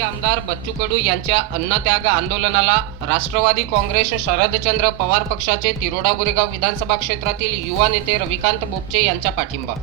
माजी आमदार बच्चू कडू यांच्या अन्नत्याग आंदोलनाला राष्ट्रवादी काँग्रेस शरदचंद्र पवार पक्षाचे तिरोडा गोरेगाव विधानसभा क्षेत्रातील युवा नेते रविकांत बोपचे यांचा पाठिंबा।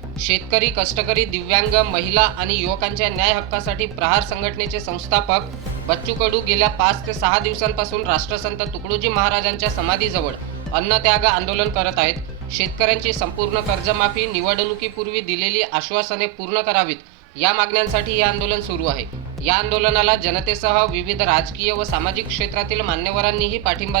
शेतकरी, कष्टकरी, दिव्यांग, महिला आणि युवकांच्या न्याय हक्कासाठी प्रहार संघटनेचे संस्थापक बच्चू कडू गेल्या 5 ते 6 दिवसांपासून राष्ट्रसंत तुकडोजी महाराजांच्या समाधीजवळ अन्नत्याग आंदोलन करत आहेत। शेतकऱ्यांची संपूर्ण कर्जमाफी, निवडणुकीपूर्वी दिलेली आश्वासने पूर्ण करावीत या मागण्यांसाठी हे आंदोलन सुरू आहे। या आंदोलनाला जनतेसह विविध राजकीय व सामाजिक क्षेत्रातील मान्यवरांनीही पाठिंबा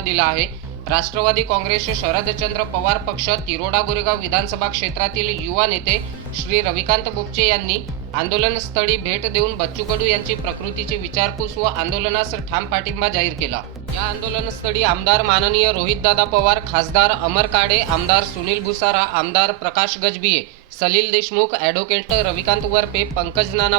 दिला आहे। राष्ट्रवादी काँग्रेस शरदचंद्र पवार पक्ष तिरोडा गोरेगाव विधानसभा क्षेत्रातील युवा नेते श्री रविकांत बोपचे यांनी आंदोलनस्थळी भेट देऊन बच्चू कडू यांची प्रकृतीची विचारपूस व आंदोलनास ठाम पाठिंबा जाहीर केला। या आंदोलनस्थळी आमदार माननीय रोहितदादा पवार, खासदार अमर काळे, आमदार सुनील भुसारा, आमदार प्रकाश गजबिये, सलील देशमुख, ॲडव्होकेट रविकांत वरपे, पंकज नाना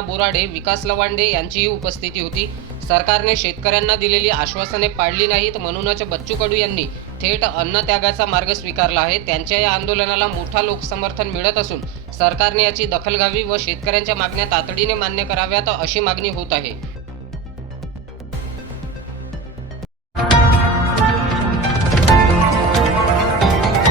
बोराडे, विकास लवांडे यांचीही उपस्थिती होती। सरकारने शेतकऱ्यांना दिलेली आश्वासने पाळली नाहीत, म्हणूनच बच्चू कडू यांनी थेट अन्नत्यागाचा मार्ग स्वीकारला आहे। त्यांच्या या आंदोलनाला मोठा लोकसमर्थन मिळत असून सरकारने याची दखल घ्यावी व शेतकऱ्यांच्या मागण्या तातडीने मान्य कराव्यात अशी मागणी होत आहे।